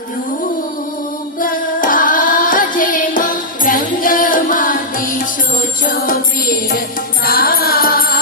રૂપ આજેમાં રંગમાં દિશો ચોપીર તાવડીમાં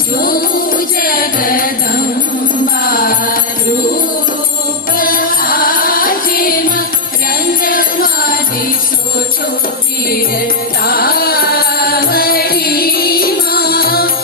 ઝૂ જગદંબા રૂપ આજેમાં રંગમાં દિશો ચોપીર તાવડીમાં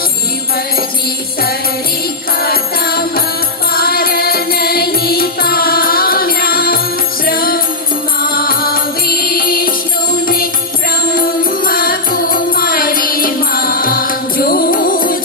શિવજી સરી ખાતામાં પાર નહીં પામ્યા બ્રહ્મા વિષ્ણુને બ્રહ્મા કુમારીમાં જો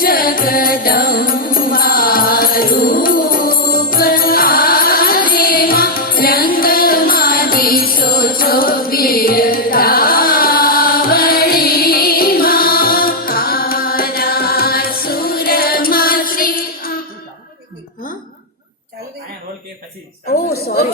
જગદંબા રૂપ આજેમાં રંગમાં દિશો ચોપીર તાવડીમાં આના સુરમાં શ્રી Oh, sorry.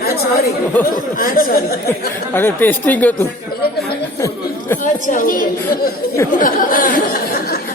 I'm sorry. I'm sorry. અરે ટેસ્ટિંગ હતું અચ્છા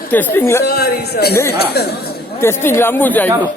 ટેસ્ટિંગ સોરી સોરી ટેસ્ટિંગ લાંબુ ચાલ્યું